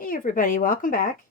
Hey everybody, welcome back.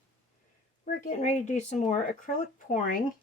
We're getting ready to do some more acrylic pouring,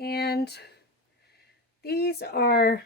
and these are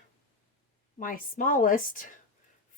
my smallest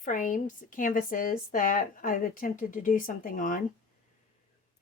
canvases that I've attempted to do something on.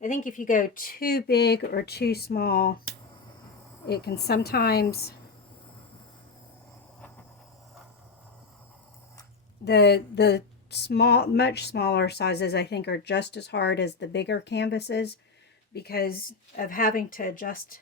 I think if you go too big or too small, it can sometimes, the much smaller sizes I think are just as hard as the bigger canvases because of having to adjust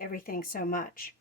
everything so much.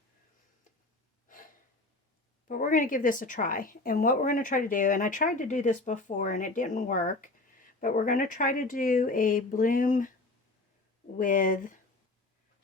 But we're going to give this a try. And what we're going to try to do, and I tried to do this before and it didn't work, but we're going to try to do a bloom with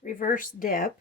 reverse dip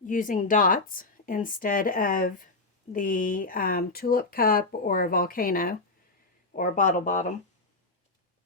using dots instead of the tulip cup or a volcano or a bottle bottom.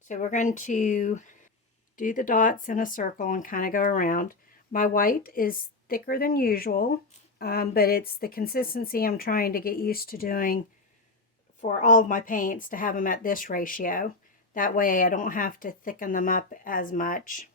So we're going to do the dots in a circle and kind of go around. My white is thicker than usual, but it's the consistency I'm trying to get used to doing for all of my paints, to have them at this ratio. That way I don't have to thicken them up as much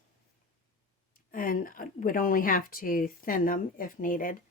and would only have to thin them if needed.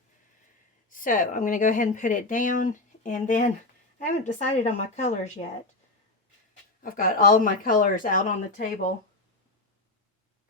So I'm going to go ahead and put it down, and then I haven't decided on my colors yet. I've got all of my colors out on the table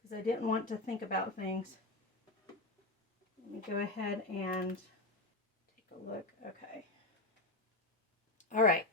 because I didn't want to think about things. Let me go ahead and take a look. Okay. All right.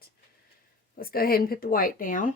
Let's go ahead and put the white down.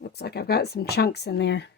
Looks like I've got some chunks in there.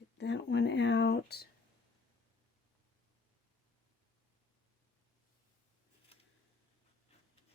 Get that one out.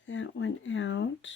That one out.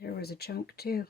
There was a chunk too.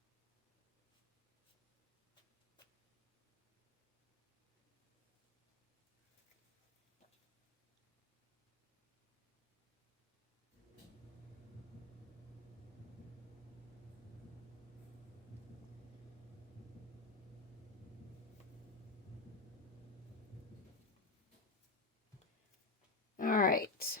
All right.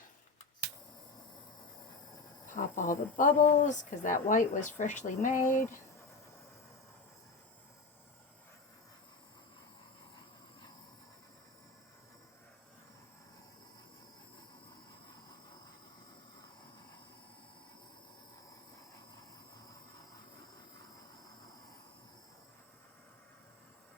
Pop all the bubbles because that white was freshly made.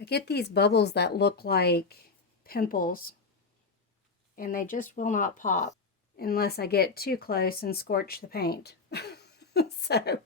I get these bubbles that look like pimples, and they just will not pop unless I get too close and scorch the paint. So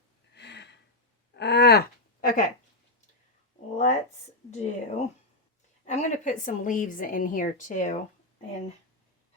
put some leaves in here too, and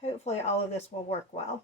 hopefully all of this will work well.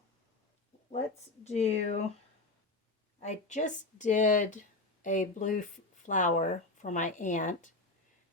Let's do, I just did a blue flower for my aunt,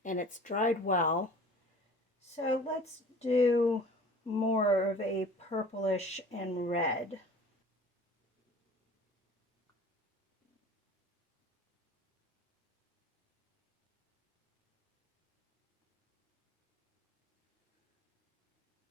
and it's dried well. So let's do more of a purplish and red.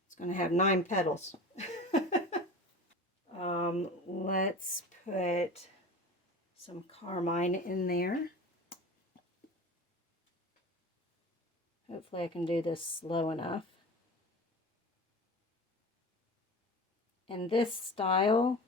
It's going to have 9 petals. Let's put some carmine in there. Hopefully I can do this slow enough. And this style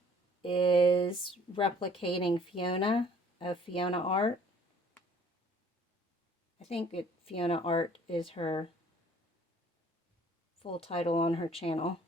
is replicating Fiona of Fiona Art. I think Fiona Art is her full title on her channel.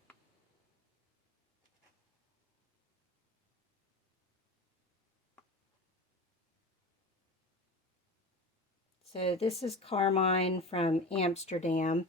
So this is carmine from Amsterdam.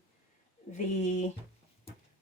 The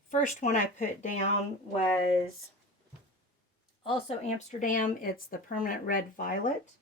first one I put down was also Amsterdam. It's the permanent red violet,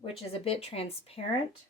which is a bit transparent.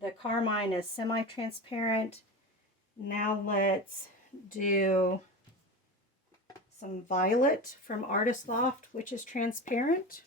The carmine is semi-transparent. Now let's do some violet from Artist Loft, which is transparent.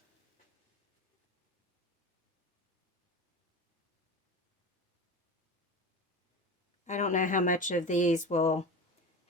I don't know how much of these will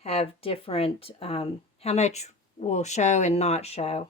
have different, how much will show and not show.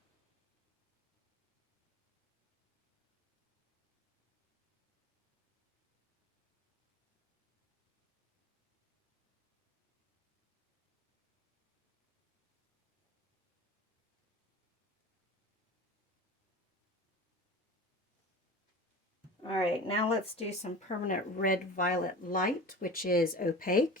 All right, now let's do some permanent red violet light, which is opaque.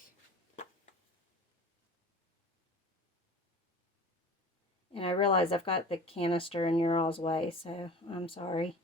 And I realize I've got the canister in your all's way, so I'm sorry.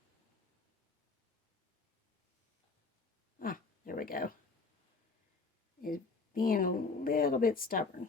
Ah, there we go. It's being a little bit stubborn.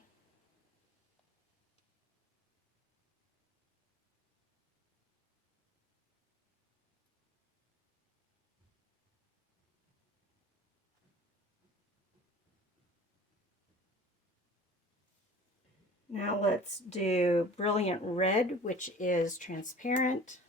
Now let's do brilliant red, which is transparent.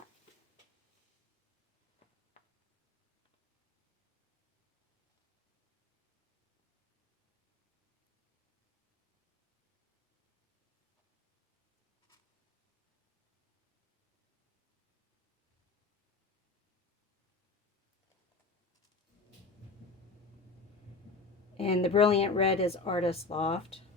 And the brilliant red is Artist Loft.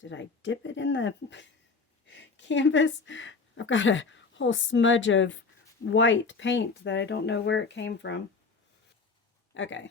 Did I dip it in the canvas? I've got a whole smudge of white paint that I don't know where it came from. Okay.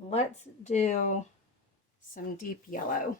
Let's do some deep yellow,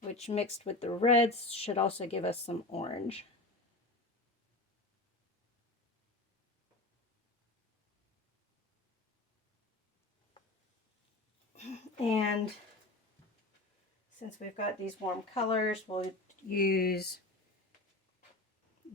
which mixed with the reds should also give us some orange. And since we've got these warm colors, we'll use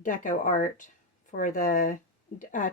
deco art for the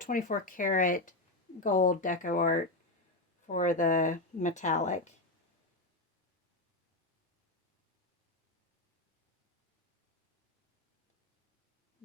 24 karat gold deco art for the metallic.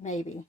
Maybe.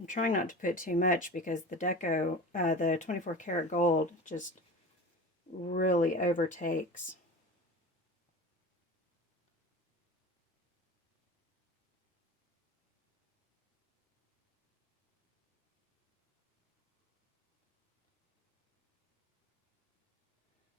I'm trying not to put too much because the deco, the 24 karat gold just really overtakes.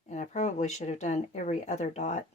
And I probably should have done every other dot.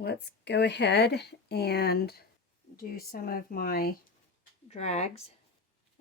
let's go ahead and do some of my drags.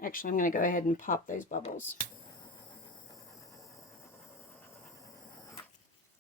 Actually, I'm going to go ahead and pop those bubbles.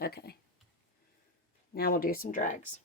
Okay, now we'll do some drags.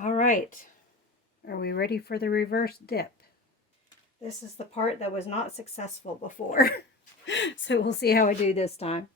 All right, are we ready for the reverse dip? This is the part that was not successful before. So we'll see how I do this time.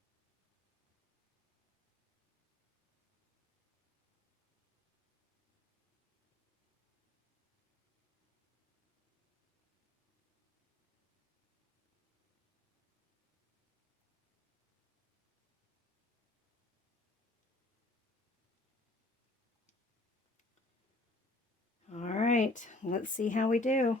All right, let's see how we do.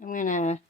I'm going to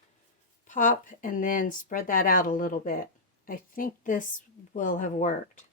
pop and then spread that out a little bit. I think this will have worked.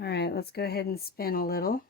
All right, let's go ahead and spin a little.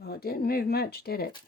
Well, it didn't move much, did it?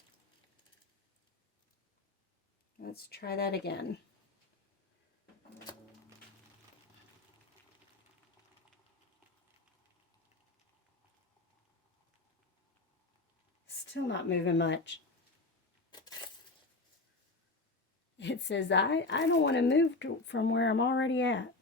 Let's try that again. Still not moving much. It says I don't want to move from where I'm already at.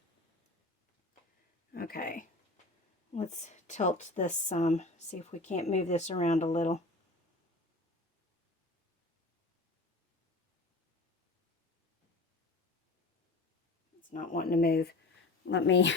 Okay, let's tilt this some, see if we can't move this around a little. It's not wanting to move. Let me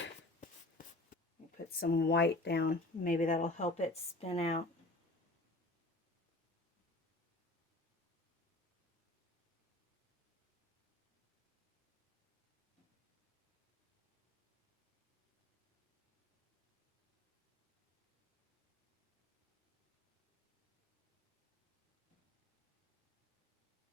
put some white down. Maybe that'll help it spin out.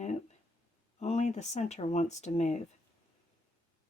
Nope. Only the center wants to move.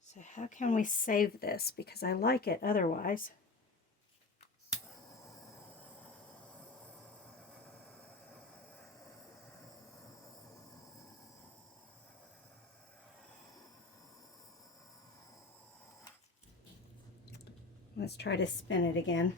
So how can we save this? Because I like it otherwise. Let's try to spin it again.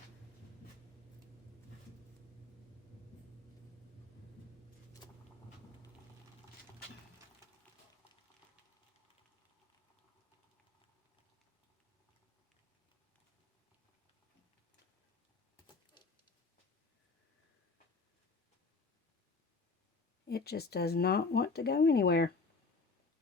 It just does not want to go anywhere.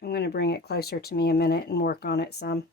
I'm going to bring it closer to me a minute and work on it some.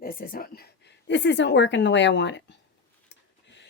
This isn't working the way I want it.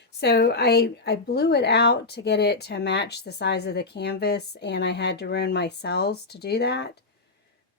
So I blew it out to get it to match the size of the canvas, and I had to ruin my cells to do that.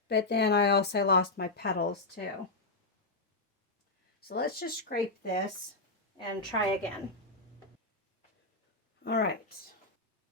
But then I also lost my petals too. So let's just scrape this and try again. All right,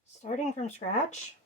starting from scratch.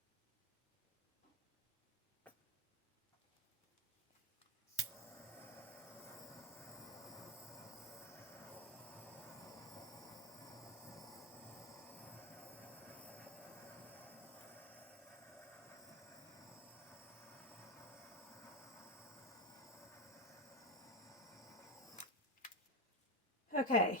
Okay,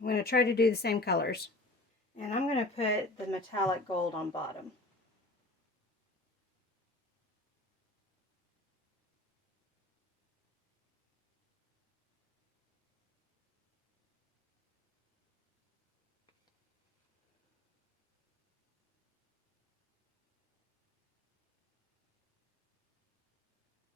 I'm going to try to do the same colors. And I'm going to put the metallic gold on bottom.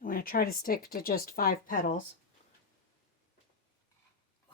I'm going to try to stick to just 5 petals.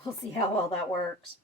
We'll see how well that works.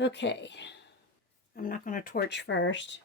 Okay, I'm not going to torch first.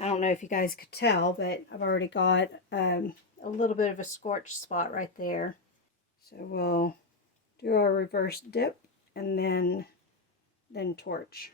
I don't know if you guys could tell, but I've already got a little bit of a scorch spot right there. So we'll do our reverse dip and then torch.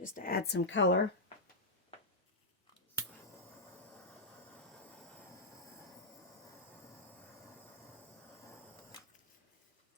Just to add some color.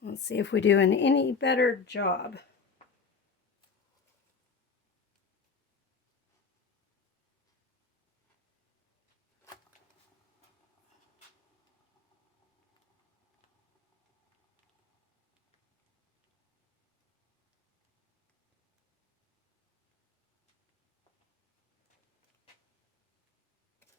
Let's see if we do an any better job.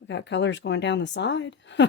We got colors going down the side. All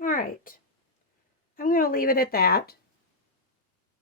right, I'm going to leave it at that.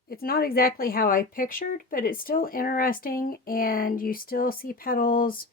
It's not exactly how I pictured, but it's still interesting, and you still see petals,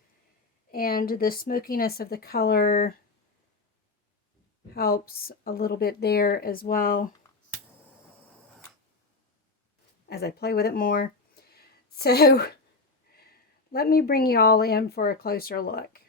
and the smokiness of the color helps a little bit there as well as I play with it more. So let me bring you all in for a closer look.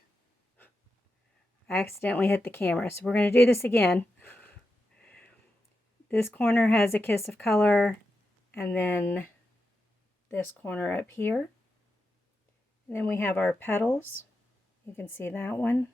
I accidentally hit the camera, so we're going to do this again. This corner has a kiss of color, and then this corner up here. And then we have our petals. You can see that one,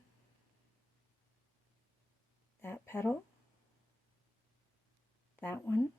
that petal, that one,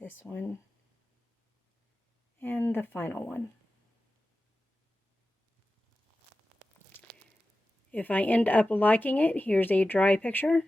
this one, and the final one. If I end up liking it, here's a dry picture.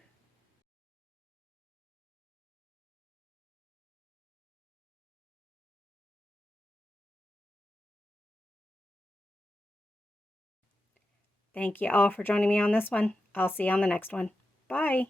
Thank you all for joining me on this one. I'll see you on the next one. Bye.